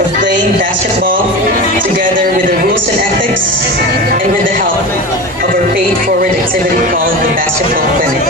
of playing basketball together with the rules and ethics and with the help of our paid-forward activity called the Basketball Clinic.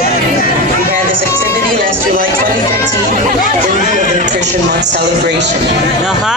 We had this activity last July 2013 in lieu of the Nutrition Month celebration.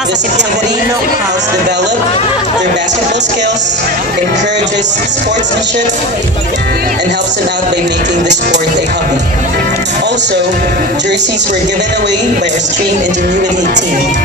This activity helps develop their basketball skills, encourages sportsmanship, and helps them out by making the sport a hobby. Also, jerseys were given away by our Stream Ingenuity team.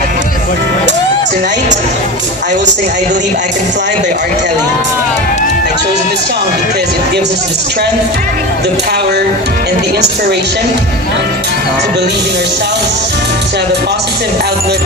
Tonight, I will sing I Believe I Can Fly by R. Kelly. I chose this song because it gives us the strength, the power, and the inspiration to believe in ourselves, to have a positive outlook,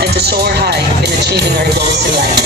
and to soar high in achieving our goals in life.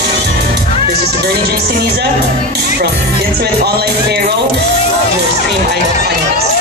This is Bernie J. Siniza from Intuit Online Payroll, your Stream Idol finalist.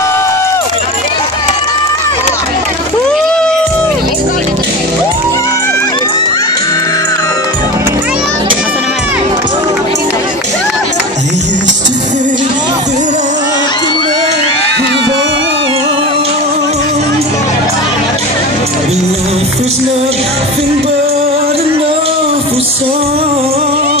There's nothing but an awful song,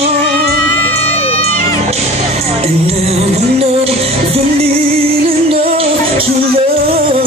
and now I know the meaning of true love.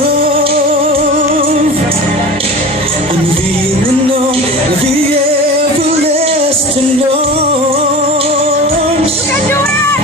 I'm leaning on the everlasting arms.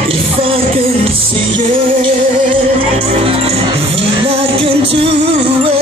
If I can see it, then I can do it.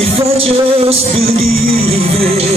If I just believe it,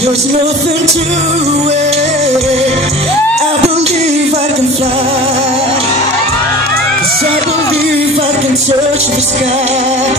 there's nothing to it. I believe I can fly, 'cause I believe I can touch the sky.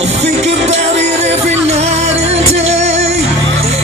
I think about it every night and day.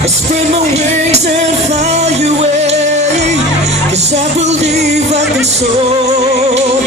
I spread my wings and fly away, 'cause I believe I can soar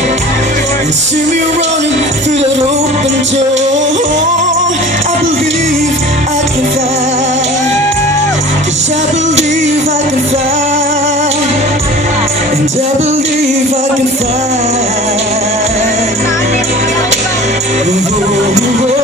and see me running through that open door. I believe I can fly, 'cause I believe I can fly, and I believe I can fly. Oh,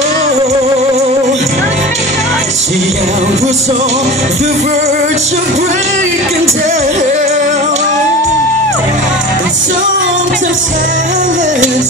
see, I was on the verge of breaking down, and sometimes silence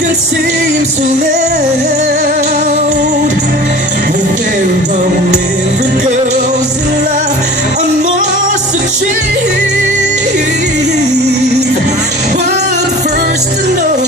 can seem so loud. Well, there are miracles in life I must achieve, but first to know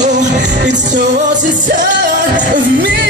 it starts inside of me.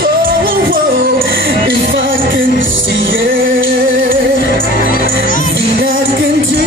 Oh, oh, if I can see it, then I can do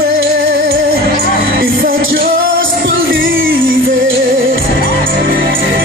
it. If I just believe it,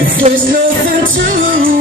if there's nothing to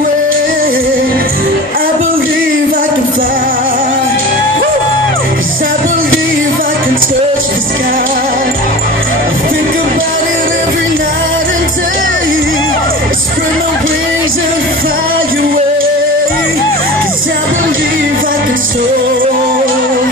it, I believe I can fly, 'cause I believe I can touch the sky. I think about it every night and day. I spread my wings and fly away, 'cause I believe I can soar.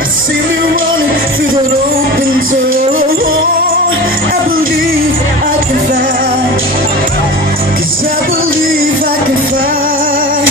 I see me running through that open door. I believe I can fly, 'cause I believe I can fly,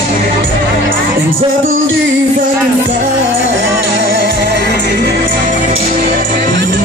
and I believe I can fly.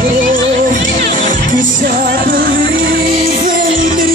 Oh, 'cause I believe in me.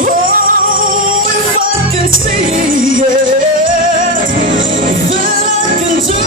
Oh, if I can see it, then I can do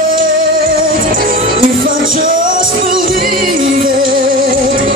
it. If I just believe it,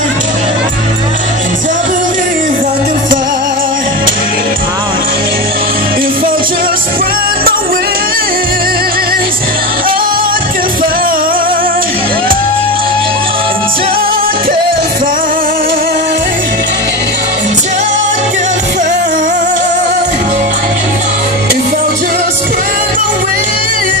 away.